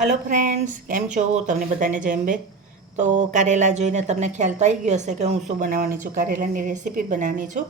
Hello friends, केम छो? तमने बधाने जय अंबे। तो कारेला जोईने तमने ख्याल तो आई गयो हशे के हूँ शुं बनाववानी छुं। कारेलानी रेसिपी बनाववानी छुं।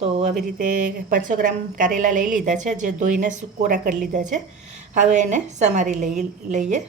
तो આવી રીતે 500 ગ્રામ કારેલા લઈ લીધા છે, જે ધોઈને કોરા કરી લીધા છે। હવે એને સમારી લઈએ।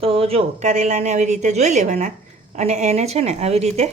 તો જો કારેલાને આવી રીતે જોઈ લેવાના અને એને છે ને આવી રીતે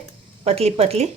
પતલી પતલી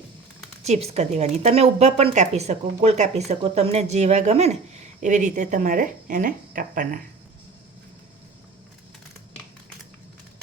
ચિપ્સ કરી દેવાની। તમે ઊભા પણ કાપી શકો, ગોળ કાપી શકો, તમને જેવા ગમે ને એવી રીતે તમારે એને કાપવાના।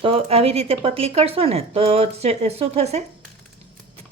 તો આવી રીતે પતલી કરશો ને તો શું થશે,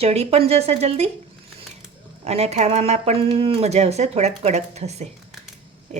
ચડી પણ જશે જલ્દી અને ખાવામાં પણ મજા આવશે, થોડાક કડક થશે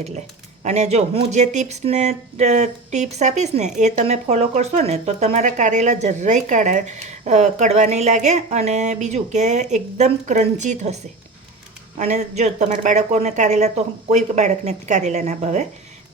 એટલે। અને જો હું જે ટિપ્સ આપીશ ને એ તમે ફોલો કરશો ને તો તમારા કારેલા જરાય કડવા નહીં લાગે અને બીજું કે એકદમ ક્રન્ચી થશે। અને જો તમારા બાળકોને કારેલા, તો કોઈ બાળકને કારેલા ના ભાવે,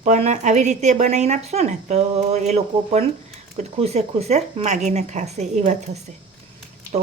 પણ આવી રીતે બનાવીને આપશો ને તો એ લોકો પણ ખુશે ખુશે માગીને ખાશે એવા થશે। તો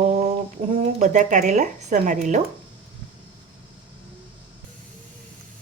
હું બધા કારેલા સમારી લઉં।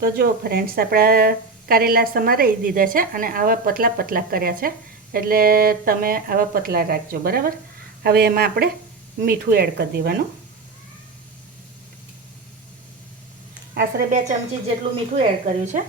તો જો ફ્રેન્ડ્સ, આપણા કારેલા સમારી દીધા છે અને આવા પતલા પતલા કર્યા છે, એટલે તમે આવા પતલા રાખજો, બરાબર। હવે એમાં આપણે મીઠું એડ કરી દેવાનું। આશરે 2 ચમચી જેટલું મીઠું એડ કર્યું છે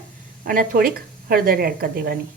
અને થોડીક હળદર એડ કરી દેવાની।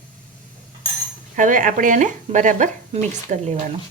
હવે આપણે એને બરાબર મિક્સ કરી લેવાનું।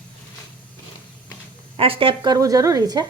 આ સ્ટેપ કરવું જરૂરી છે,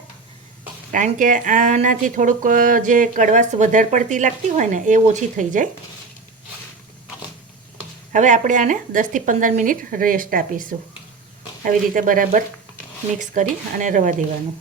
કારણ કે આનાથી થોડુંક જે કડવાશ વધારે પડતી લાગતી હોય ને એ ઓછી થઈ જાય। હવે આપણે આને 10 થી 15 મિનિટ રેસ્ટ આપીશું। આવી રીતે બરાબર મિક્સ કરી અને રવા દેવાનું।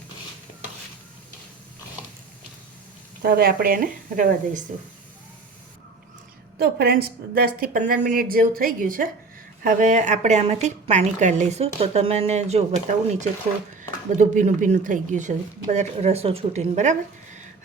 તો હવે આપણે એને રવા દઈશું। તો ફ્રેન્ડ્સ, 10 થી 15 મિનિટ જેવું થઈ ગયું છે। હવે આપણે આમાંથી પાણી કાઢી લઈશું। તો તમને જો બતાવું, નીચે થોડું બધું ભીનું ભીનું થઈ ગયું છે, બધા રસો છૂટીને, બરાબર।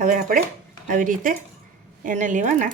હવે આપણે આવી રીતે એને લેવાના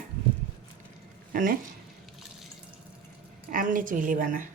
અને આમ નીચવી લેવાના।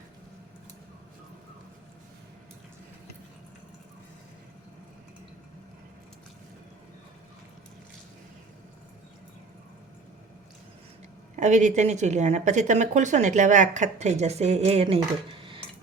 આવી રીતે નીચવી લેવાના। પછી તમે ખોલશો ને એટલે હવે આખા જ થઈ જશે, એ નહીં રહે।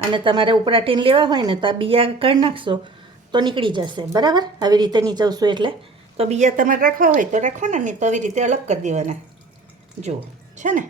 અને તમારે ઉપરાટીને લેવા હોય ને તો આ બિયા કાઢી નાખશો તો નીકળી જશે, બરાબર। આવી રીતે નીચવશો એટલે। તો બિયા તમારે રાખવા હોય તો રાખવાના, નહીં તો આવી રીતે અલગ કરી દેવાના। જુઓ છે ને।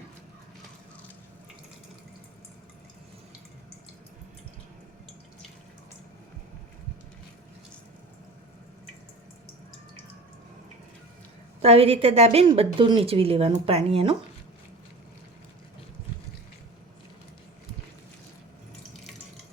તો આવી રીતે દાબીને બધું નીચવી લેવાનું પાણી એનું।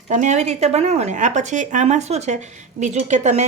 તમે આવી રીતે બનાવો ને, આ પછી આમાં શું છે બીજું કે તમે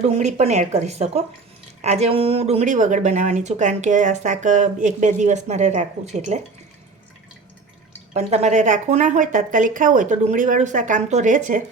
ડુંગળી પણ એડ કરી શકો। આજે હું ડુંગળી વગર બનાવવાની છું, કારણ કે આ શાક 1-2 દિવસ મારે રાખવું છે એટલે। પણ તમારે રાખવું ના હોય, તાત્કાલિક ખાવું હોય તો ડુંગળીવાળું શાક આમ તો રહે છે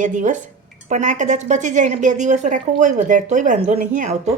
2 દિવસ, પણ આ કદાચ બચી જાય ને 2 દિવસ રાખવું હોય વધારે તોય વાંધો નહીં આવતો,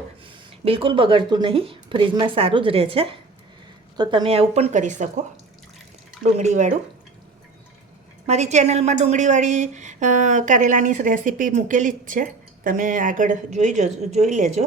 બિલકુલ બગડતું નહીં, ફ્રીજમાં સારું જ રહે છે। તો તમે આવું પણ કરી શકો ડુંગળીવાળું। મારી ચેનલમાં ડુંગળીવાળી કારેલાની રેસીપી મૂકેલી જ છે, તમે આગળ જોઈ લેજો।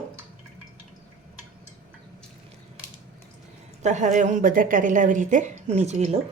તો હવે હું બધા કારેલા આવી રીતે નીચવી લઉં।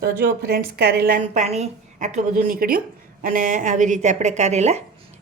તો જો ફ્રેન્ડ્સ, કારેલાનું પાણી આટલું બધું નીકળ્યું અને આવી રીતે આપણે કારેલા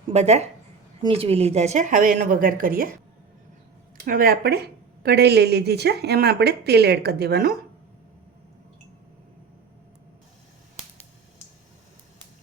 બધા નીચવી લીધા છે। હવે એનો વઘાર કરીએ। હવે આપણે કઢાઈ લઈ લીધી છે, એમાં આપણે તેલ એડ કરી દેવાનું।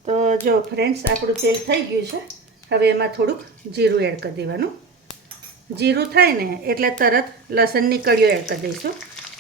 તો જો ફ્રેન્ડ્સ, આપણું તેલ થઈ ગયું છે। હવે એમાં થોડુંક જીરું એડ કરી દેવાનું। જીરું થાય ને એટલે તરત લસણની કળીઓ એડ કરી દઈશું।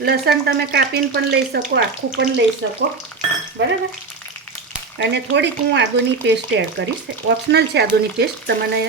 લસણ તમે કાપીને પણ લઈ શકો, આખું પણ લઈ શકો, બરાબર। અને થોડીક હું આદુની પેસ્ટ એડ કરીશ, ઓપ્શનલ છે આદુની પેસ્ટ, તમને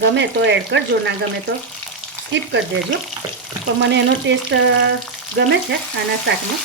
ગમે તો એડ કરજો, ના ગમે તો સ્કીપ કરી દેજો। પણ મને એનો ટેસ્ટ ગમે છે આના શાકનો,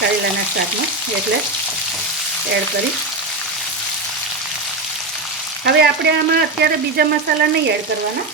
કારેલાના શાકનો, એટલે એડ કરીશ। હવે આપણે આમાં અત્યારે બીજા મસાલા નહીં એડ કરવાના,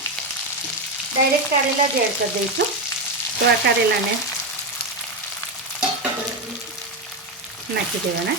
ડાયરેક્ટ કારેલા જ એડ કરી દઈશું। તો આ કારેલાને નાખી દેવાના।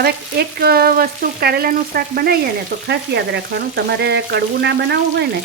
હવે એક વસ્તુ કારેલાનું શાક બનાવીએ ને તો ખાસ યાદ રાખવાનું, તમારે કડવું ના બનાવવું હોય ને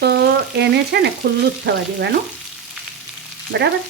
તો એને છે ને ખુલ્લું જ થવા દેવાનું, બરાબર?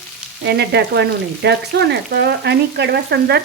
એને ઢાંકવાનું નહીં. ઢાંકશો ને તો આની કડવાશ અંદર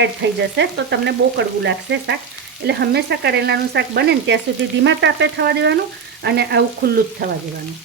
એડ થઈ જશે તો તમને બહુ કડવું લાગશે શાક. એટલે હંમેશા કારેલાનું શાક બને ને ત્યાં સુધી ધીમા તાપે થવા દેવાનું અને આવું ખુલ્લું જ થવા દેવાનું.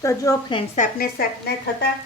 તો જો ફ્રેન્ડ્સ, આપણે શાકને થતાં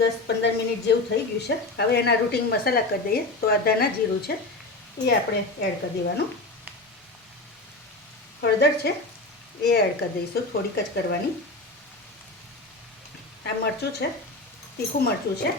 10-15 મિનિટ જેવું થઈ ગયું છે. હવે એના રૂટિન મસાલા કરી દઈએ. તો આ ધાણા જીરું છે એ આપણે એડ કરી દેવાનું. હળદર છે એ એડ કરી દઈશું, થોડીક જ કરવાની. આ મરચું છે, તીખું મરચું છે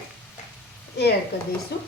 એ એડ કરી દઈશું.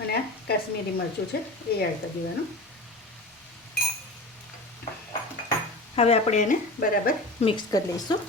અને આ કાશ્મીરી મરચું છે એ એડ કરી દેવાનું. હવે આપણે એને બરાબર મિક્સ કરી લઈશું.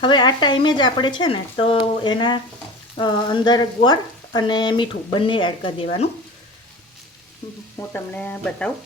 હવે આ ટાઈમે જ આપણે છે ને તો એના અંદર ગોળ અને મીઠું બંને એડ કરી દેવાનું. હું તમને બતાવું.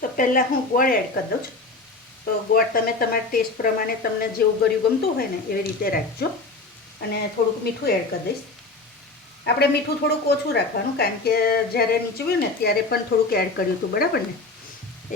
તો પહેલાં હું ગોળ એડ કરી દઉં છું. તો ગોળ તમે તમારા ટેસ્ટ પ્રમાણે તમને જેવું ગળ્યું ગમતું હોય ને એવી રીતે રાખજો. અને થોડુંક મીઠું એડ કરી દઈશ. આપણે મીઠું થોડુંક ઓછું રાખવાનું, કારણ કે જ્યારે નીચવ્યું ને ત્યારે પણ થોડુંક એડ કર્યું હતું, બરાબર ને?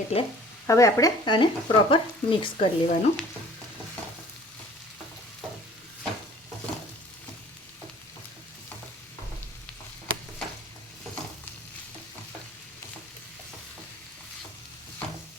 એટલે હવે આપણે આને પ્રોપર મિક્સ કરી લેવાનું.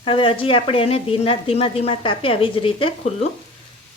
હવે હજી આપણે એને ધીમા તાપે આવી જ રીતે ખુલ્લું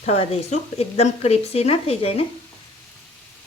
થવા દઈશું. એકદમ ક્રિસ્પી ના થઈ જાય ને,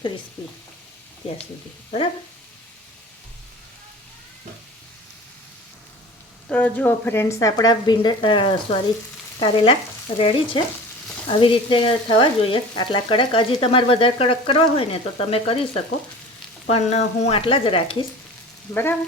ક્રિસ્પી ત્યાં સુધી, બરાબર? તો જો ફ્રેન્ડ્સ, આપણા કારેલા રેડી છે. આવી રીતે થવા જોઈએ, આટલા કડક. હજી તમારે વધારે કડક કરવા હોય ને તો તમે કરી શકો, પણ હું આટલા જ રાખીશ, બરાબર?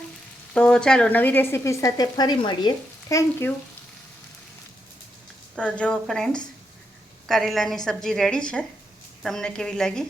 તો ચાલો નવી રેસીપી સાથે ફરી મળીએ. Thank you. તો જો ફ્રેન્ડ્સ, કારેલાની સબ્જી રેડી છે. તમને કેવી લાગી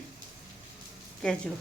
કહેજો.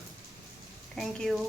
Thank you.